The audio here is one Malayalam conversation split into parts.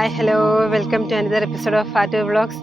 Hi hello welcome to another episode of Attur vlogs.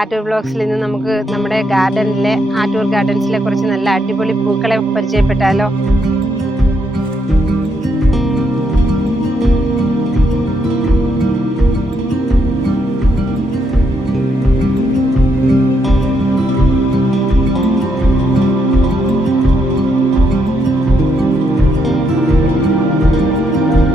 Attur വ്ളോഗ്സിൽ ഇന്ന് നമുക്ക് നമ്മുടെ ഗാർഡനിലെ ആറ്റൂർ ഗാർഡൻസിലെ കുറച്ച് നല്ല അടിപൊളി പൂക്കളെ പരിചയപ്പെട്ടാലോ.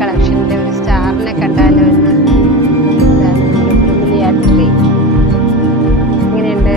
കളക്ഷനിലെ ഒരു സ്റ്റാറിനെ കണ്ടാലോ എന്ന്. ബ്രൊമിലിയ ട്രീ എങ്ങനെയുണ്ട്?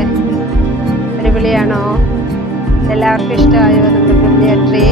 അടിപൊളിയാണോ? എല്ലാവർക്കും ഇഷ്ടമായോ നമ്മുടെ ബ്രൊമിലിയ ട്രീ?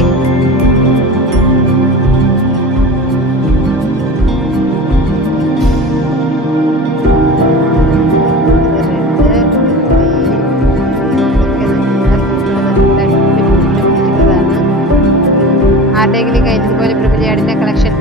ആരുടെയെങ്കിലും കയ്യിൽ ഇതുപോലെ ബ്രൊമിലിയാഡിന്റെ കളക്ഷൻ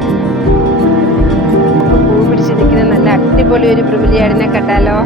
പൂ പിടിച്ച് നിൽക്കുന്ന നല്ല അടിപൊളി ഒരു ബ്രൊമിലിയാഡിനെ കണ്ടാലോ?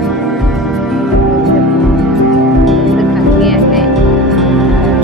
ഭംഗിയല്ലേ?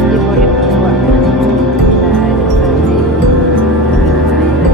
അടിപൊളി പൂവാണ്.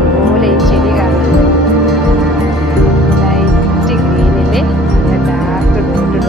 അതുപോലെ ഈ ചെടി കാണുന്നത് ലൈറ്റ് ഗ്രീനില് ഡാർക്ക് ഡോട്ട്.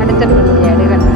അടുത്ത ബ്രൊമിലിയാഡ് കണ്ടു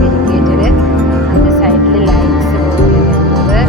വെരിഗേറ്റഡ്. അതിന്റെ സൈഡിൽ ലൈറ്റ്സ് പോലെ വരുന്നത്.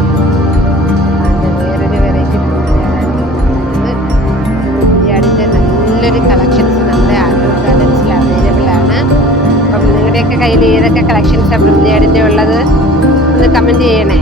അതിന്റെ വേറൊരു വെറൈറ്റി ബ്രൊമിലിയാഡിന്റെ നല്ലൊരു കളക്ഷൻസ് നമ്മുടെ ആറ്റൂർ ഗാർഡൻസിൽ അവൈലബിൾ ആണ്. അപ്പം നിങ്ങളുടെയൊക്കെ കയ്യിൽ ഏതൊക്കെ കളക്ഷൻസാണ് ബ്രൊമിലിയാഡിന്റെ ഉള്ളത് ഒന്ന് കമന്റ് ചെയ്യണേ.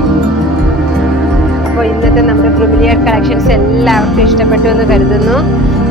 അപ്പോൾ ഇന്നത്തെ നമ്മുടെ ബ്രൊമിലിയാഡ് കളക്ഷൻസ് എല്ലാവർക്കും ഇഷ്ടപ്പെട്ടു എന്ന് കരുതുന്നു.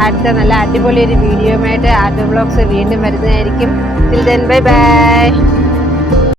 അടുത്ത നല്ല അടിപൊളി ഒരു വീഡിയോയുമായിട്ട് ആറ്റൂർ വ്ളോഗ്സ് വീണ്ടും വരുന്നതായിരിക്കും. Till then bye bye.